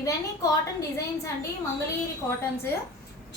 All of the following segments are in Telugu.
ఇవన్నీ కాటన్ డిజైన్స్ అండి, మంగళగిరి కాటన్స్.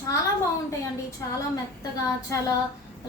చాలా బాగుంటాయండి, చాలా మెత్తగా, చాలా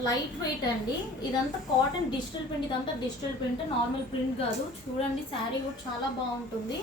లైట్ వెయిట్ అండి. ఇదంతా కాటన్ డిజిటల్ ప్రింట్, ఇదంతా డిజిటల్ ప్రింట్, నార్మల్ ప్రింట్ కాదు. చూడండి శారీ కూడా చాలా బాగుంటుంది,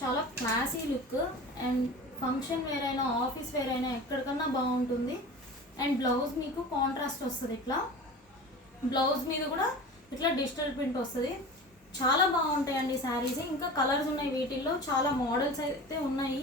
చాలా classy look. And function wear అయినా, ఆఫీస్ వేర్ అయినా ఎక్కడికన్నా బాగుంటుంది. అండ్ బ్లౌజ్ మీకు కాంట్రాస్ట్ వస్తుంది, ఇట్లా బ్లౌజ్ మీద కూడా ఇట్లా డిజిటల్ ప్రింట్ వస్తుంది. చాలా బాగుంటాయండి శారీస్. ఇంకా కలర్స్ ఉన్నాయి వీటిల్లో, చాలా మోడల్స్ అయితే ఉన్నాయి.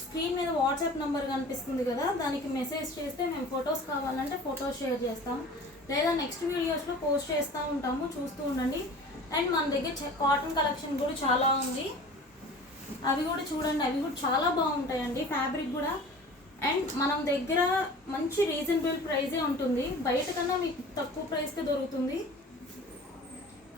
స్క్రీన్ మీద వాట్సాప్ నెంబర్ కనిపిస్తుంది కదా, దానికి మెసేజ్ చేస్తే మేము ఫొటోస్ కావాలంటే ఫొటోస్ షేర్ చేస్తాం, లేదా నెక్స్ట్ వీడియోస్లో పోస్ట్ చేస్తూ ఉంటాము, చూస్తూ ఉండండి. అండ్ మన దగ్గర కాటన్ కలెక్షన్ కూడా చాలా ఉంది, అవి కూడా చూడండి, అవి కూడా చాలా బాగుంటాయండి, ఫ్యాబ్రిక్ కూడా. అండ్ మనం దగ్గర మంచి రీజనబుల్ ప్రైజే ఉంటుంది, బయట కన్నా మీకు తక్కువ ప్రైస్కే దొరుకుతుంది,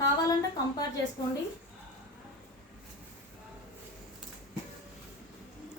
కావాలంటే కంపేర్ చేసుకోండి.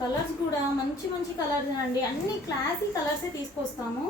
కలర్స్ కూడా మంచి మంచి కలర్స్ అండి, అన్ని క్లాసీ కలర్సే తీసుకొస్తాము.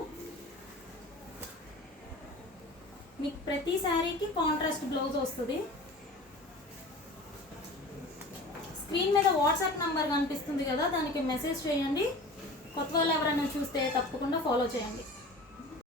మీకు ప్రతి శారీకి కాంట్రాస్ట్ బ్లౌజ్ వస్తుంది. స్క్రీన్ మీద వాట్సాప్ నంబర్ కనిపిస్తుంది కదా, దానికి మెసేజ్ చేయండి. కొత్త వాళ్ళు ఎవరైనా చూస్తే తప్పకుండా ఫాలో చేయండి.